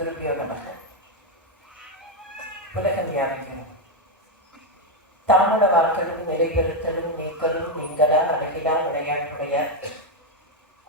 குருபியோ நமக. உலகம் தியானிக்கணும். தாமத வாக்களும் நிலைபெறுத்தலும் நீங்களும் நீங்களா அழகிலா விளையாட்டுடைய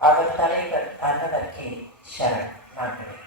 அவர் தலைவர் அன்னவர்க்கே சரண். நாங்களே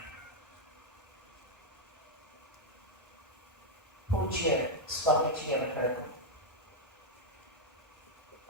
பூஜ்ய சுவாமிஜி அவர்களுக்கும்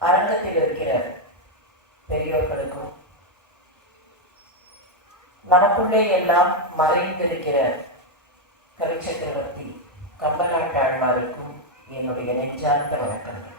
அரங்கத்தில் இருக்கிற பெரியோர்களுக்கும் நமக்குள்ளே எல்லாம் மறைந்திருக்கிற கவிச்சக்கரவர்த்தி கம்பநாட்டாழ்வாருக்கும் என்னுடைய நெஞ்சார்ந்த வணக்கங்கள்.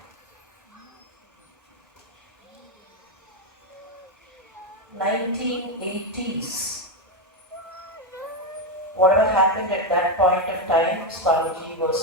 Whatever happened at that point of time, Swamiji was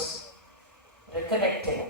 recollecting.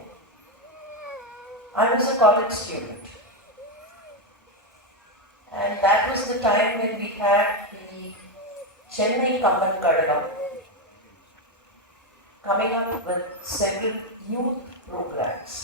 I was a college student, and that was the time when we had the Chennai Kamban Kadagam coming up with several youth programs.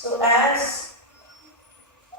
So as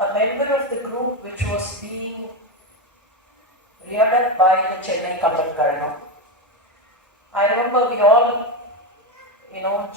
a member of the group which was being reared up by the Chennai Kamban Kadagam, I remember we all,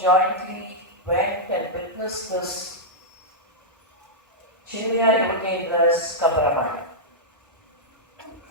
jointly went and witnessed this Chinmaya Yogendra's Kamparamaya.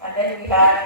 And then we had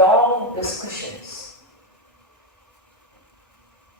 long discussions.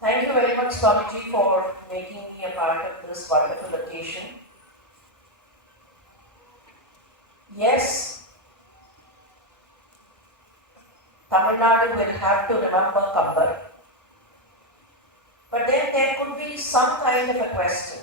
Thank you very much, Swamiji, for making me a part of this wonderful occasion. Yes, Tamil Nadu will have to remember Kambar, but then there could be some kind of a question.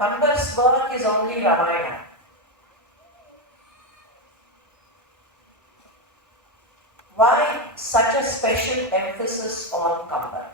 Kambar's work is only Ramayana. Why such a special emphasis on Kambar?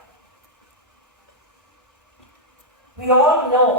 We all know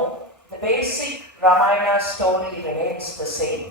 the basic Ramayana story remains the same.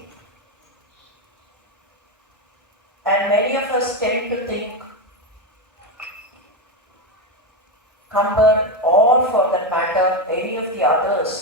And many of us tend to think Kambar, or for that matter, any of the others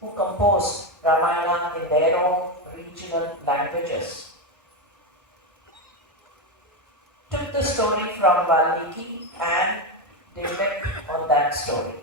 who composed Ramayana in their own regional languages, took the story from Valmiki and developed on that story.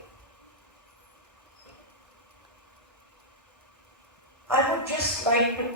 I would just like to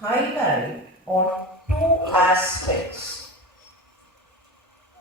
highlight on two aspects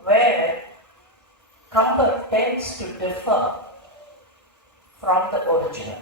where Kambar tends to differ from the original.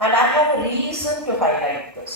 And I have a reason to highlight this.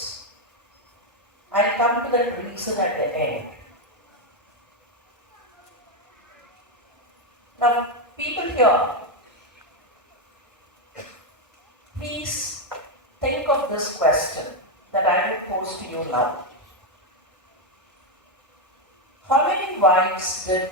I'll come to that reason at the end. Now, people here, please think of this question that I will pose to you now. How many wives did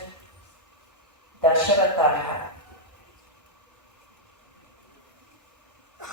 Dasharatha have?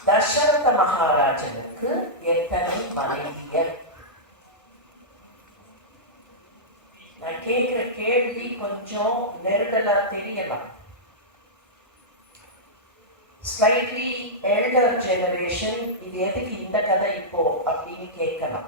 Dasharatha Maharajanukku எத்தனை மனைவியர்? நான் கேட்கிற கேள்வி கொஞ்சம் நெருடலா தெரியலாம். Slightly elder generation இது எதுக்கு இந்த கதை இப்போ அப்படின்னு கேட்கலாம்.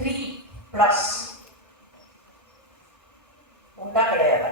3+ உண்டா கிடையாது?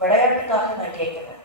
விளையாட்டுக்காக நான் கேட்கிறேன்.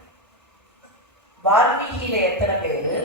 வால்மீகியில எத்தனை பேரு,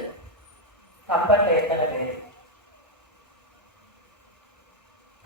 கம்பர்ல எத்தனை பேரு?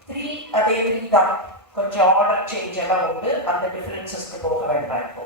3 அதே 3 தான். கொஞ்சம் ஆர்டர் சேஞ்ச் எல்லாம் உண்டு. அந்த டிஃபரன்சஸ்க்கு போக வேண்டாம். இப்போ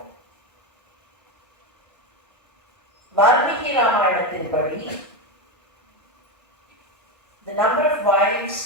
Valmiki ராமாயணத்தின்படி the number of wives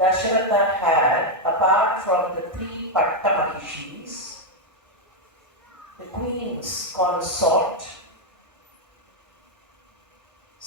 Dasharatha had, apart from the 3 Patta Mahishis, the queen's consort,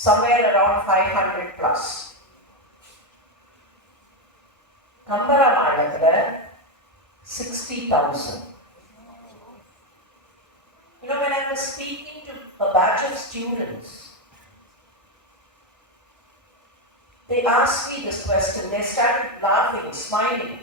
somewhere around 500+. Kambaramayanatla 60,000. When I was speaking to a batch of students, they asked me this question. They started laughing, smiling.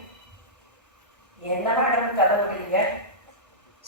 என்ன madam கதை விடுறீங்க?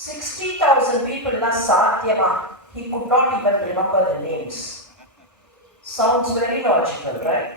60,000 people சாத்தியமா? He could not even remember the names. Sounds very logical, right?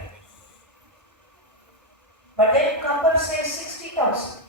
But then Kambar says 60,000.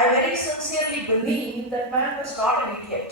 I very sincerely believe that man was not an idiot.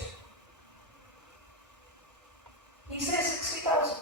He says 60,000.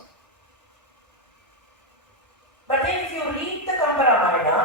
But then if you read the Kambar Ramayana,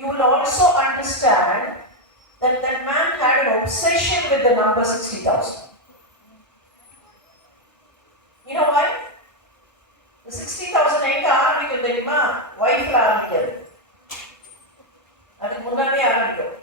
you will also understand that that man had an obsession with the number 60,000. You know why? The 60,000 எங்க ஆரம்பிக்கும் தெரியுமா? வைஃப்ல ஆரம்பிக்காது. அதுக்கு முன்னாடியே ஆரம்பிக்கும்.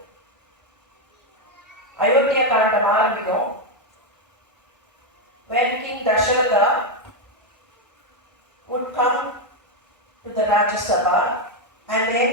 அயோத்தியா காண்டம் ஆரம்பிக்கும். When King Dasharatha would come to the Rajya Sabha and then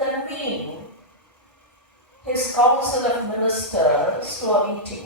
convene his council of ministers to a meeting.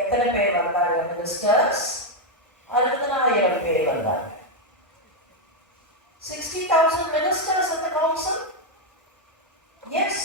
எத்தனை பேர் வந்தாங்க ministers? 60,000 பேர் வந்தாங்க. 60,000 ministers at the council? Yes.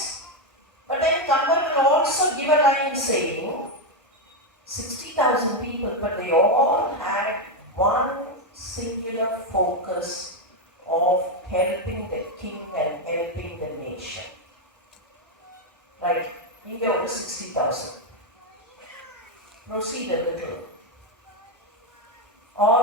But then Kambar will also give a line saying 60,000 people, but they all had one singular focus of helping the king and helping the nation. Right? Inge over 60,000. Proceed a little. Or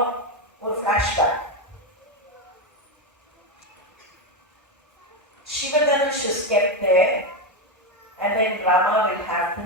flashback. Shivadhanush is kept there, and then Rama will have to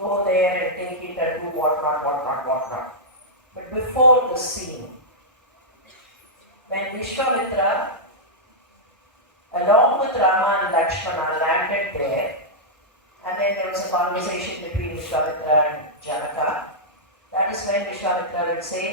go there and take it and do whatnot. But before the scene, when Vishwamitra, along with Rama and Lakshmana, landed there, and then there was a conversation between Vishwamitra and Janaka. That is when Vishwamitra will say,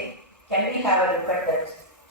can we have a look at that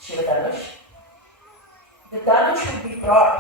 Shivadhanush? The Dhanush should be brought.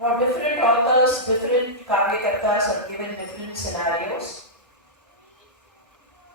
Now different authors, different Kavyakartas are given different scenarios.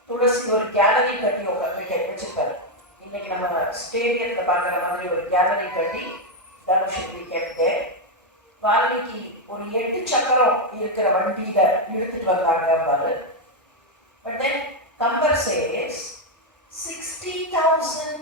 துளசி ஒரு gallery கட்டி வச்சிருப்பாரு. இன்னைக்கு நம்ம ஸ்டேடியத்துல பார்க்குற மாதிரி ஒரு gallery கட்டி தனுஷ் கேட்டு வால்மீகி ஒரு 8 சக்கரம் இருக்கிற வண்டியில இழுத்துட்டு வந்தாங்க பாரு. But then Kambar says 60,000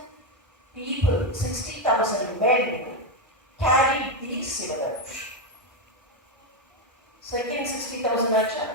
people, 60,000 men carried these Shivadhanush. Second 60,000 acha.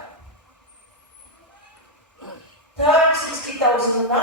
Third 60,000 na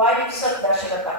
wives of Dasharatha.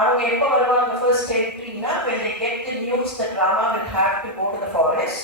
அவங்க எப்போ வருவாங்க first entry na when they get the news that Rama will have to go to the forest.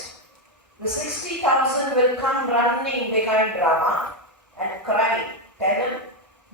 The 60,000 will come running behind Rama and cry, tell him,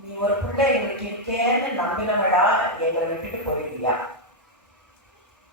நீ ஒரு பிள்ளை எங்களுக்கு இருக்கேன்னு நம்பினவடா எங்களை விட்டுட்டு போயிடுவியா?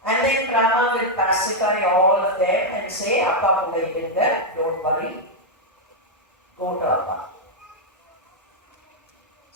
And then Rama will pacify all of them and say, அப்பா பிள்ளை இருங்க, don't worry, go to அப்பா.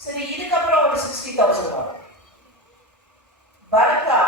சரி, இதுக்கப்புறம் ஒரு 60,000 வரும். Bharata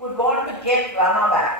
would want to get Rama back.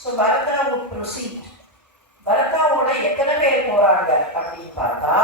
So Bharata would proceed. Bharataவோட எத்தனை பேர் போறாங்க அப்படின்னு பார்த்தா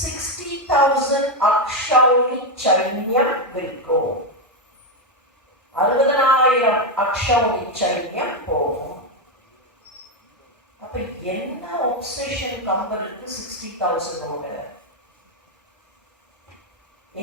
60,000 Akshauni Chainyam will go. 60,000 Akshauni Chainyam போகும். அப்ப என்ன ஒப்சேஷன் கம்பருக்கு 60,000 ஓட?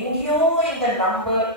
எங்கேயோ இந்த number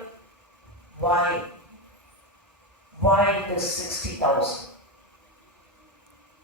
why this 60,000?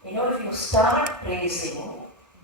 You know, if you start praising,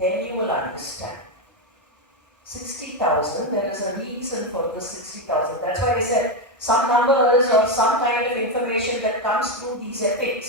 then you will understand. 60,000, there is a reason for this 60,000. That's why I said some numbers or some kind of information that comes through these epics,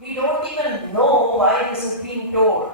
we don't even know why this is being told.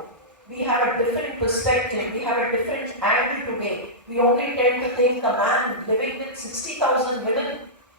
We have a different perspective, we have a different angle today. We only tend to think a man living with 60,000 women,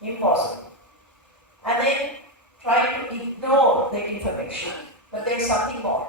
impossible. And then try to ignore the information. But there's something more,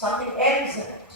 something else in it.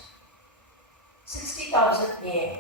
60,000 yen.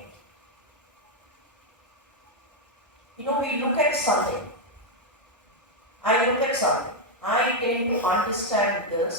You know, we look at something. I look at something. I tend to understand this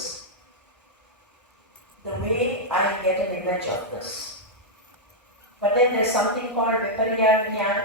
the way I get an image of this. But then there's something called Vipariyagyan.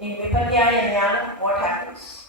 In Viparyaya Jnanam, what happens?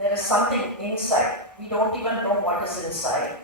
There is something inside. We don't even know what is inside.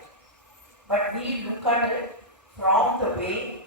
But we look at it from the way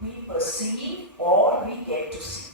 we perceive or we get to see.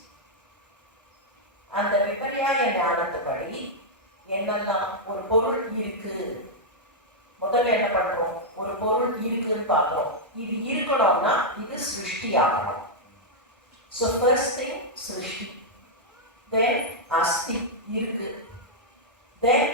அந்த விபர்யாய ஞானத்துப்படி என்னெல்லாம் ஒரு பொருள் இருக்கு, முதல்ல என்ன பண்றோம், ஒரு பொருள் இருக்குன்னு பார்க்கிறோம். இது இருக்கணும்னா இது சிருஷ்டி ஆகணும். ஸோ ஃபர்ஸ்ட் திங் சிருஷ்டி, தென் அஸ்தி இருக்கு, தென்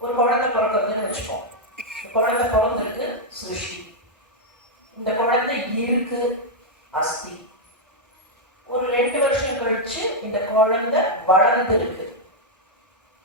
ஒரு குழந்தை பிறக்கிறதுன்னு வச்சுப்போம். குழந்தை பிறந்திருக்கு சிருஷ்டி, இந்த குழந்தை இருக்கு அஸ்தி. ஒரு 2 வருஷம் கழிச்சு இந்த குழந்தை வளர்ந்து இருக்கு.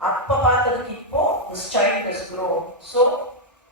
அப்ப பார்த்ததுக்கு இப்போ this child is grown, so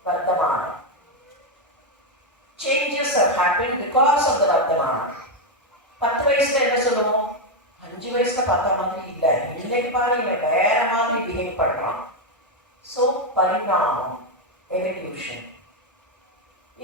வர்த்தமானம். Changes have happened because of the வர்த்தமானம். 10 வயசுல என்ன சொல்லுவோம், 5 வயசுல பார்த்த மாதிரி இல்ல, இன்னைக்கு பாரு இவன் வேற மாதிரி பிஹேவ் பண்றான். ஸோ பரிணாமம், எவல்யூஷன்.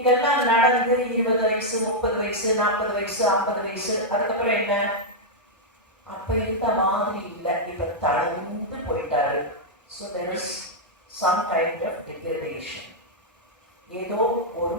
இதெல்லாம் நடந்து 20 வயசு, 30 வயசு, 40 வயசு, 50 வயசு, அதுக்கப்புறம் என்ன, அப்ப இந்த மாதிரி இல்லை, இப்ப தளர்ந்து போயிட்டாரு. So there is some kind of degradation, ஏதோ ஒரு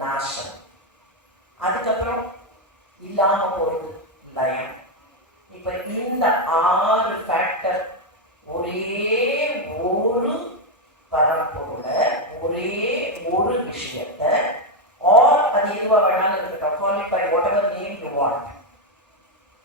நாசம். அதுக்கப்புறம் இல்லாம போறது லயம். இப்ப இந்த 6 ஃபேக்டர் ஒரே ஒரு பரம்பொருள, ஒரே ஒரு விஷயத்தை, ஆர் அது எதுவா வேணாலும் இருக்கட்டும், call it by whatever name you want,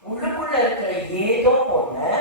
உள்ளுக்குள்ள இருக்கிற ஏதோ ஒண்ணு,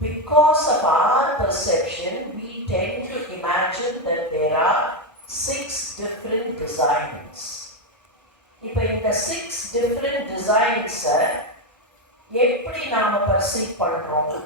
because of our perception we tend to imagine that there are 6 different designs. இப்ப இந்த 6 different designs எப்படி நாம பர்சீவ் பண்றோம்,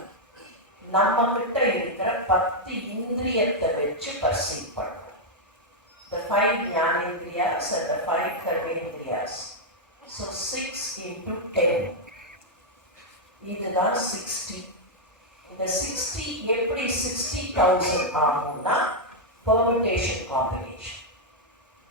நம்ம கிட்ட இருக்கிற 10 இந்திரியத்தை வச்சு பர்சீவ் பண்றோம். The 5 ஞானேந்திரியாஸ் and the 5 கர்மேந்திரியாஸ். So 6 into 10, இதுதான் 60. இந்த 60 எப்படி 60,000 ஆகும்னா permutation combination.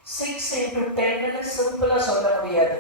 6 into 10 சிம்பிளா சொல்ல முடியாது.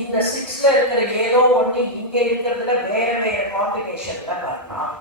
இந்த 6ல இருக்கிற ஏதோ ஒண்ணு இங்க இருக்கிறதுல வேற வேற காம்பினேஷன்ல வரலாம்.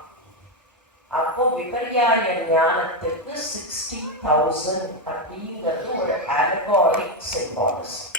அப்போ விபர்யாய ஞானத்துக்கு 60,000 அப்படிங்கிறது ஒரு allegoric symbolism.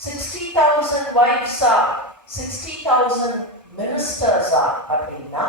60,000 wives are, 60,000 ministers are அப்படின்னா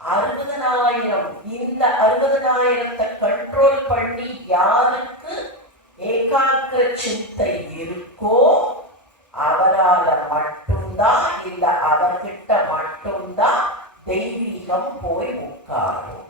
60,000. இந்த 60,000 கண்ட்ரோல் பண்ணி யாருக்கு ஏகாகிர சிந்தை இருக்கோ அவரால மட்டும்தான், இல்ல அவர்கிட்ட மட்டும்தான் தெய்வீகம் போய் உட்காரும்.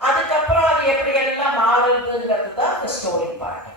அதுக்கப்புறம் அது எப்படி எல்லாம் மாறுதுங்கிறது தான் இந்த ஸ்டோரி பார்ட்.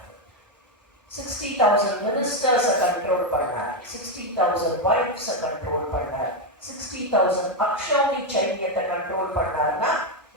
60,000 மினிஸ்டர்ஸை கண்ட்ரோல் பண்ணார், 60,000 வைஃப்ஸை கண்ட்ரோல் பண்ணார், 60,000 அக்ஷௌனி சைன்யத்தை கண்ட்ரோல் பண்ணார்னா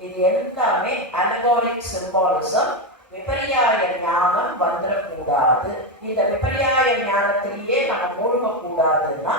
இது எல்லாமே அலகாரிக் சிம்பாலிசம். விபர்யாய ஞானம் வந்துடக்கூடாது, இந்த விபர்யாய ஞானத்திலேயே நம்ம மூழ்கக்கூடாதுன்னா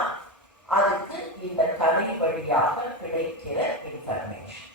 அதுக்கு இந்த கதை வழியாக கிடைக்கிற இன்ஃபர்மேஷன்.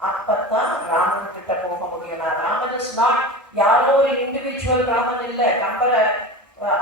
அப்பத்தான் ராமன் கிட்ட போக முடியும். ராமன் இஸ் நாட் யாரோ ஒரு இண்டிவிஜுவல் ராமன் இல்ல. கம்பரை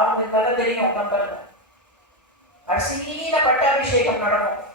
அவங்களுக்கு நல்லா தெரியும். கம்பர்ல கடைசியில பட்டாபிஷேகம் நடக்கும்.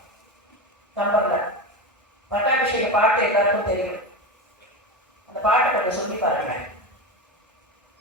கம்பர்ல பட்டாபிஷேக பாட்டு எல்லாருக்கும் தெரியும். அந்த பாட்டை கொஞ்சம் சொல்லி பாருங்க.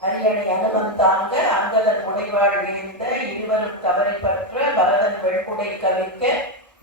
அரியணை அனுமந்தாங்க அங்கதன் முனைவாழ் வீழ்ந்த இருவரும் கவரி பற்ற பரதன் வெண்குடை கவிக்க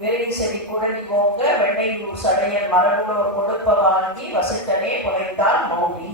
விரை செடி குடலி ஓங்க வெண்ணையூர் சடையன் மரபுலோர் கொடுப்ப வாங்கி வசித்தனே புனைந்தால் Mouli.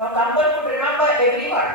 Now Kambar could remember everyone.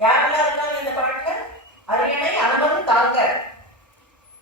யாரெல்லாம் இருக்காங்க இந்த பாட்டுல? அரியணை அனுமன் தாங்க,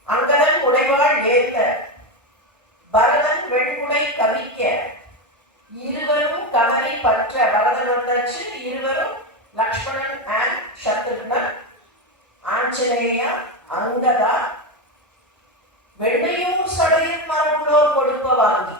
அங்கதன் உடைவாள் ஏத்த, பரதன் வெண்குடை கவிக்க, இருவரும் கவரி பற்ற. பரதன் வந்தாச்சு, இருவரும் லக்ஷ்மணன் அண்ட் சத்ருக்னன், ஆஞ்சநேயா, அங்கதா, வெண்ணையூர் சடையன் மரபுலோர் கொடுப்ப வாங்கி.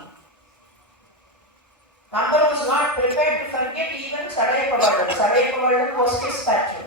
Kambar was not prepared to forget even Sadayapavalan. Sadayapavalan was his statue.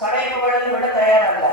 Sadayapavalan விட தயாரல்ல.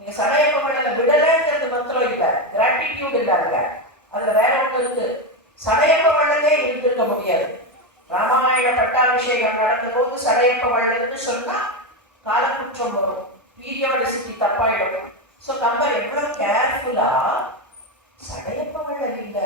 நீங்க சடையப்பவளை விடலைங்கிறது மந்திரம் இல்லை, கிராட்டிடியூட் இல்லாங்க. அதுல வேற ஒண்ணு இருக்கு. சடையப்பவளனே இருந்திருக்க முடியாது. ராமாயண பட்டாபிஷேகம் நடந்த போது சடையப்பவளன்னு சொன்னா காலக்குற்றம் ஸோ கம்பர் எவ்வளவு கேர்ஃபுல்லா சடையப்ப வள்ளல் இல்ல,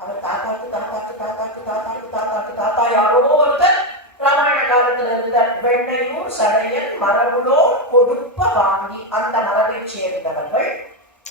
அவர் தாத்தாக்கு தாத்தாக்கு தாத்தாக்கு தாத்தாக்கு தாத்தாக்கு தாத்தா யாரோ ஒருத்தர் ராமாயண காலத்துல இருந்த வெண்ணையூர் சடையன் மரபுடோ கொடுப்ப வாங்கி, அந்த மரபை சேர்ந்தவர்கள்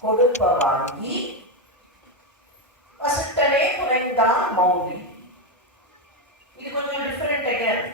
கொடுப்ப வாங்கி வசிட்டனே குறைந்தான் மௌலி. இது கொஞ்சம் டிஃபரெண்ட் அகைன்.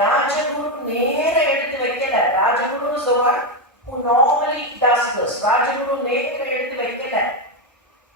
ராஜகுரு நேர எடுத்து வைக்கல. Rajguru is the one who normally does this. Rajguru நேர எடுத்து வைக்கல.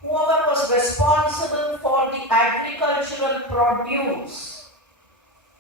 Whoever was responsible for the agricultural produce,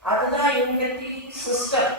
அதுதான் இங்கத்தி சிஸ்டம்.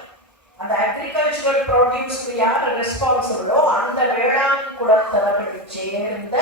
அந்த அக்ரிகல்ச்சரல் ப்ரொடியூஸ்க்கு யார் ரெஸ்பான்சிபிளோ அந்த வேளாண் குலத்தவர்கள் சேர்ந்த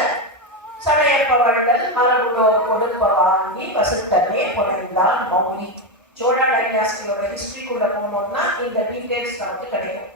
சடையப்ப வள்ளல் மரபுடோ கொடுப்ப வாங்கி வசிட்டனே புனைந்தான் மௌலி. சோழா டைனாஸ்டியோட ஹிஸ்டரிக்குள்ள போனோம்னா இந்த டீடைல்ஸ் நமக்கு கிடைக்கும்.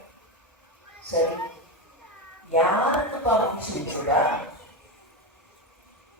சரி, யாருக்கு பாவம் சொல்லுடா?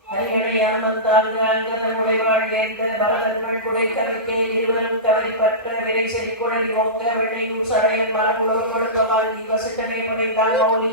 அரியணையான் வந்தாங்க அங்கதன் உழைவாள் ஏந்த பரதன்கள் குடை கவிக்கை இருவரும் கவரி பற்ற விரை செடி குடலி ஒக்க வெண்ணையூர் சடையன் மரபுலவு கொடுப்ப வாங்கி வசிட்டனே புனைந்தான் மௌலி.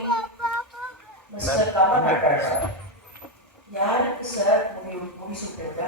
மிஸ்டர் கமல்நாத், யாருக்கு சார் முடிச்சுட்டு?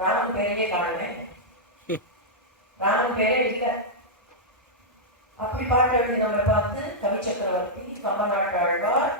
ராமன் பேரையே காணுமே, ராமன் பேரே இல்லை. அப்படி பாட்டு எழுதினவரை பார்த்து கவி சக்கரவர்த்தி, கம்பநாட்டு ஆழ்வார்,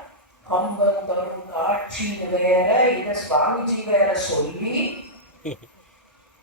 கம்பன் தரும் காட்சின்னு வேற, இத சுவாமிஜி வேற சொல்லி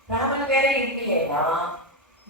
ராமன் வேற இல்லையேனா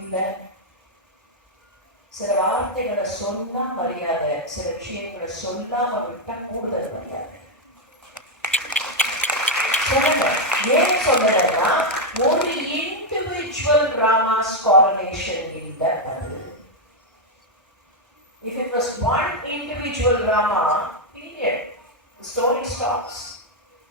இல்லை. சில வார்த்தைகளை சொன்னா மரியாதை, சில விஷயங்களை சொல்லாம விட்டா கூடுதல் மரியாதை. ஏன் சொல்லலைன்னா ஒரு இண்டிவிஜுவல் ராமாஸ் காரனேஷன் இல்லை அது. If it was one individual Rama, period, the story stops.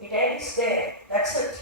It ends there. That's it.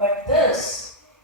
But this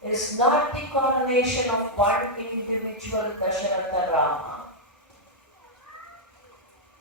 is not the coronation of one individual Dasharatha Rama.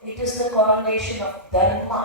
It is the coronation of Dharma.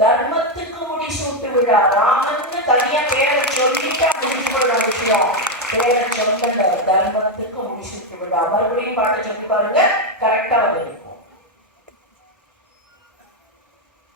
தர்மத்துக்கு முடிசூட்டு விழா. ராமன்னு தனியா பேரை சொல்லிட்டா முடிச்சுக்கொள்ள விஷயம், பேரை சொல்லல, தர்மத்துக்கு முடிசூட்டு விழா. மறுபடியும் பாட்டை சொல்லி பாருங்க, கரெக்டா வந்து இருக்கும்.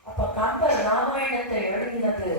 அப்ப கம்பர் ராமாயணத்தை எழுதினது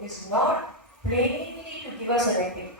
is not plainly to give us an epic,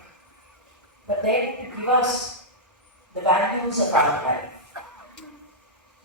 but then to give us the values of our life.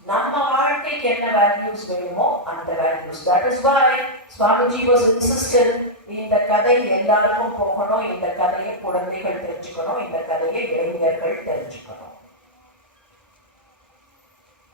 நம்ம வாழ்க்கைக்கு என்ன வேல்யூஸ் வேணுமோ அந்த values. That is why Swamiji was insistent, இந்த கதை எல்லாருக்கும் போகணும், இந்த கதையை குழந்தைகள் தெரிஞ்சுக்கணும், இந்த கதையை இளைஞர்கள் தெரிஞ்சுக்கணும்.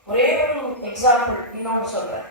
ஒரே ஒரு எக்ஸாம்பிள் இன்னொன்று சொல்றேன்.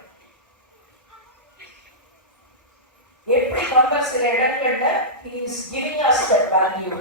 எப்படி கம்பர் சில இடங்கள்ல he is giving us that value.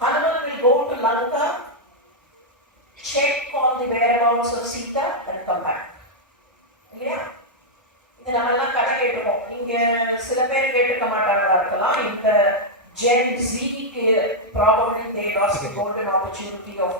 Hanuman will go to Lanka, check on the whereabouts of Sita and come back. இல்லையா? இது நம்ம எல்லாம் கதை கேட்டுப்போம். இங்க சில பேர் கேட்டுக்க மாட்டாங்களா இருக்கலாம். இந்த Gen Z probably they lost the golden opportunity of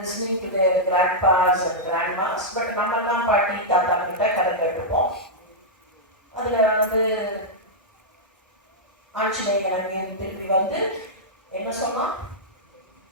listening to their grandpas and grandmas. But நம்ம எல்லாம் பாட்டி தாத்தா கிட்ட கதை கேட்டுப்போம். அதுல ஆஞ்சநேயன் அங்கே திருப்பி வந்து என்ன சொன்னா,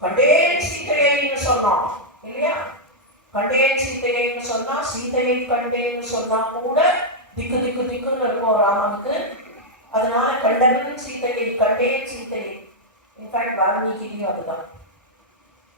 கண்டேன் சீதையைன்னு சொன்னான் இல்லையா? கண்டேன் சீதையைன்னு சொன்னா, சீதையை கண்டேன்னு சொன்னா கூட திக்கு திக்கு திக்குன்னு இருக்கும் ராமனுக்கு. அதனால கண்டனன் சீதையை, கண்டேன் சீதையை. இன்ஃபேக்ட் வால்மீகிலையும் அதுதான்,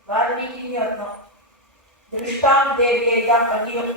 வால்மீகிலையும் அதுதான். திருஷ்டாம் தேவியை தான் அங்கேயும்.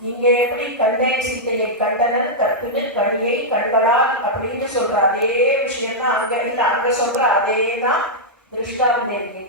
இங்க எப்படி கண்டேன் சீதையை, கண்டனன் கற்பினு கணியை கண்களால் அப்படின்னு சொல்ற அதே விஷயம் தான் அங்க இல்லை. அங்க சொல்ற அதே தான் திருஷ்டாம் தேவி.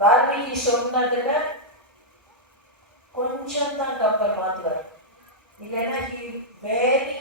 வால்மீகி சொன்னதுல கொஞ்சம் தான் கம்பர் மாத்துவார். இல்லைன்னா he very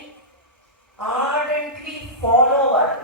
ardently follow Valmiki.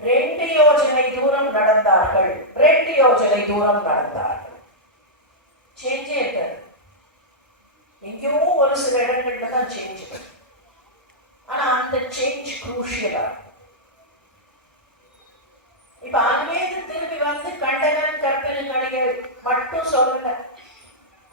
2 யோஜனை தூரம் நடந்தார்கள், 2 யோஜனை தூரம் நடந்தார்கள். சேஞ்சே இருக்காது. எங்கேயோ ஒரு சில இடங்கள்ல தான் சேஞ்ச் இருக்கு. ஆனா அந்த சேஞ்ச் குரூஷியலா இருக்கும். இப்ப அங்கேயிருந்து திரும்பி வந்து கண்டனன் கற்பினு கணிகள் மட்டும் சொல்லல,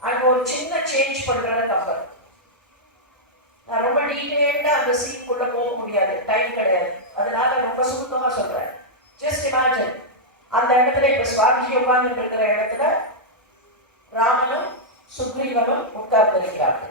அங்க ஒரு சின்ன சேஞ்ச் பண்றாரு கம்பர். நான் ரொம்ப டீடைல்டா அந்த சீனுக்குள்ள போக முடியாது, டைம் கிடையாது. அதனால ரொம்ப சுருக்கமா சொல்றேன். ஜஸ்ட் இமேஜின், அந்த இடத்துல இப்ப சுவாமிஜி உட்கார்ந்து இருக்கிற இடத்துல ராமனும் சுக்ரீவனும் உட்கார்ந்து இருக்கிறார்கள்.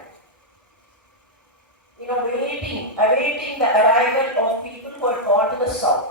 Awaiting the arrival of people who had gone to the south.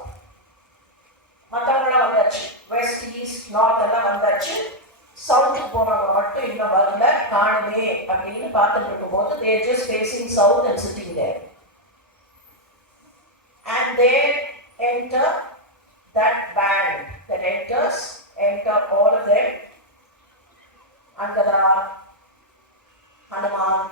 மற்றவங்களாம் வந்தாச்சு, வெஸ்ட் ஈஸ்ட் நார்த் எல்லாம் வந்தாச்சு. சவுத்துக்கு போனவங்க மட்டும் இன்னும் வரல, காணுமே அப்படின்னு பார்த்துட்டு இருக்கும் போது they are just facing south and sitting there. And they enter that band that enter all of them. Angada, Hanuman,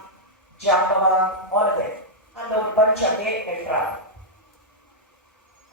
Jambava, all of them. And a bunch of them enter.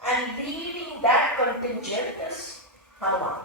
And leading that contingent is Hanuman.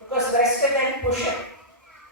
Because the rest of them push him.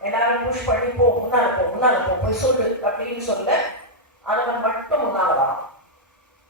எல்லாரும் push பண்ணி முன்னால போய் சொல்லு அப்படின்னு சொல்ல அவன் மட்டும் முன்னால வரான்.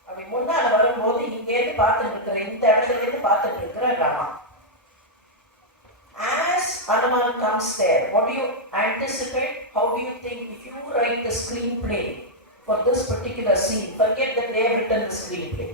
அப்படி முன்னால வரும்போது இங்கேருந்து பார்த்துட்டு இருக்கிற இந்த இடத்துல இருந்து பார்த்துட்டு இருக்கிற Rama. As Hanuman comes there, what do you anticipate? How do you think if you write the screenplay for this particular scene? Forget that they have written the screenplay.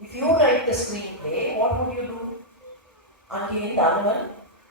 If you write the screenplay, what would you do? அங்கேருந்து அனுமன்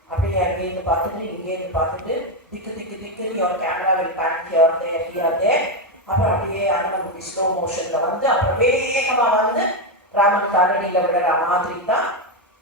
அப்படியே அங்கேருந்து பார்த்துட்டு இங்கேருந்து பார்த்துட்டு திக்கு your camera will pan here there. அப்புறம் அப்படியே Hanuman slow மோஷன்ல வந்து அப்புறம் வேகமா வந்து ராமன் காலடியில விடுற மாதிரி தான்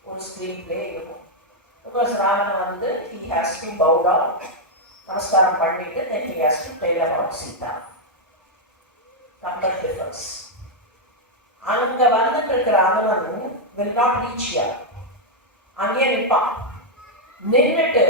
ஒரு ஸ்கிரீன் பிளே இருக்கும். Because ராமன் வந்து he has to bow down, நமஸ்காரம் பண்ணிட்டு then he has to tell about Sita. Complete difference. அங்க வந்துட்டு இருக்கிற Hanuman will not reach here. அங்கே நிற்பான். நின்றுட்டு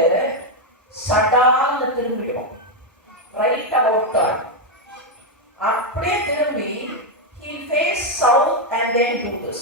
சடால்னு திரும்பிடுவோம். Right about turn. அப்படியே திரும்பி he face south and then do this.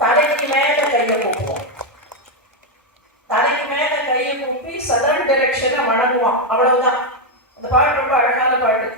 தலைக்கு மேல கையை கூப்புவோம். தலைக்கு மேல கையை கூப்பி சதர்ன் டைரக்ஷனை வணங்குவான். அவ்வளவுதான். அந்த பாட்டு ரொம்ப அழகான பாட்டு.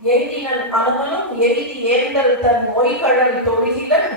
எய்தினன் அனுமனும் எய்தி ஏந்தல் தன் மொய்கடல் தொழுகிலன்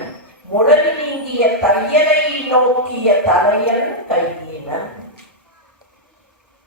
முடல் நீங்கிய தையலை நோக்கிய தலையன் கையினன்.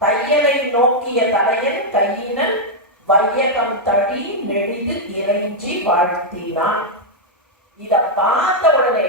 தையலை நோக்கிய தலையன் கையினன் வையகம் தடி நெடிது இறைஞ்சி வாழ்த்தினான். இத பார்த்த உடனே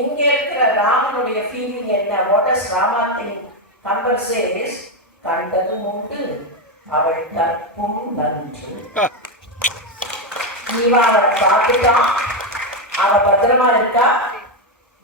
இங்க இருக்கிற ராமனுடைய ஃபீலிங் என்ன? What is Rama think? Kambar says கண்டதும் உண்டு அவள் கற்பும் நன்று. இவன் அவளை பார்த்துட்டான், அவ பத்திரமா இருக்கா,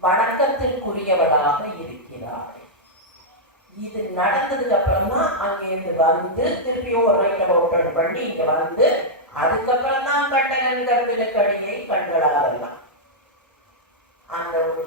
வணக்கத்திற்குரியவளாக இருக்கிறாள். இது நடந்ததுக்கு அப்புறம் தான் அங்கிருந்து வந்து திருப்பியும் ஒரு ரைட் அபவுட் பண்ணி இங்க வந்து அதுக்கப்புறம் தான் கட்டணன் கற்பிலக்கடியை கண்களாரெல்லாம் அந்த ஒரு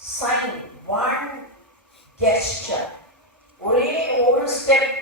சைன், ஒன் கெஸ்டர், ஒரே ஒரு ஸ்டெப்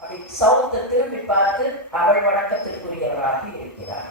அப்படி சவுத்தை திரும்பி பார்த்து அவள் வணக்கத்திற்குரியவராக இருக்கிறாள்.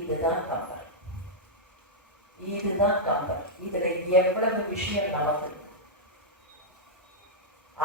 இதுதான் கம்பர். இதுல எவ்வளவு விஷயம் நமக்கு.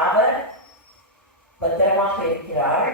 அவர் பத்திரமாக இருக்கிறாள்,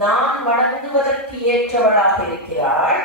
நான் வணங்குவதற்கு ஏற்றவளாக இருக்கிறாள்.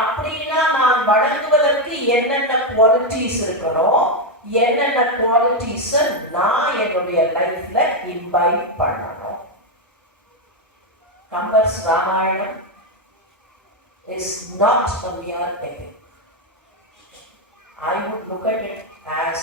அப்படின்னா நான் வணங்குவதற்கு என்னென்ன குவாலிட்டிஸ் இருக்கணும், என்னென்ன குவாலிட்டிஸ் நான் என்னுடைய லைஃப்ல இம்பைப் பண்ணணும். கம்பர்ஸ் Ramayanam is not a mere epic. I would look at it as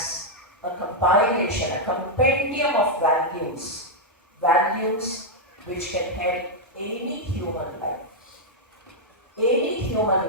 a compilation, a compendium of values which can help any human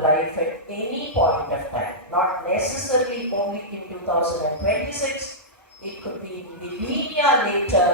life at any point of time, not necessarily only in 2026, it could be millennia later,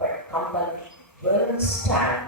but Kamban will stand.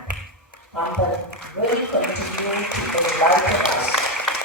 Kamban will continue to enlighten us,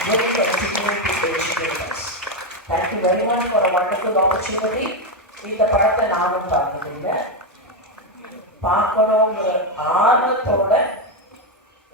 will continue to educate us. Thank you very much for a wonderful opportunity. இந்த படத்தை நானும் பார்க்கல, பார்க்கணுங்கிற ஆர்வத்தோட,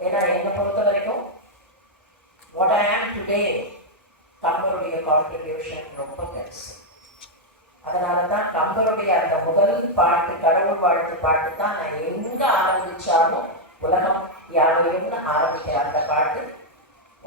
ஏன்னா என்னை பொறுத்த வரைக்கும் what I am today, கம்பருடைய கான்ட்ரிபியூஷன் ரொம்ப பெருசு. அதனால தான் கம்பருடைய அந்த முதல் பாட்டு, கடவுள் வாழ்த்து பாட்டு தான் நான் எங்க ஆரம்பிச்சாலும் உலகம் யாவையும்னு ஆரம்பிக்கிற அந்த பாட்டு.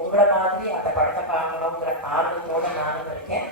உங்களை மாதிரி அந்த படத்தை பார்க்கணுங்கிற ஆர்வத்தோட நானும் இருக்கேன்.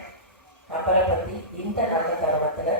கம்பரை பற்றி இந்த நல்ல தருணத்தில்,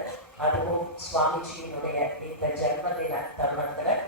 அதுவும் சுவாமிஜியினுடைய இந்த ஜென்மதின தருணத்தில்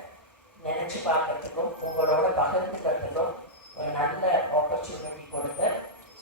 நினைச்சு பார்க்கறதுக்கும் உங்களோட பகிர்ந்துக்கிறதுக்கும் ஒரு நல்ல ஆப்பர்ச்சுனிட்டி கொடுத்த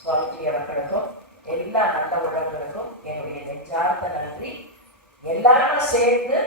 சுவாமிஜி அவர்களுக்கும் எல்லா நல்ல உறவுகளுக்கும் என்னுடைய நெஞ்சா சொன்னார்த்த நன்றி. எல்லாரும் சேர்ந்து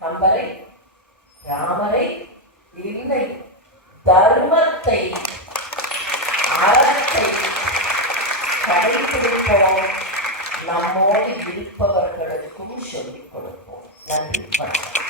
கம்பரை, ராமரை, இல்லை தர்மத்தை, அறத்தை கடைபிடிப்போம். நம்மோடு இருப்பவர்களுக்கும் சொல்லிக் கொடுப்போம். நன்றி, வணக்கம்.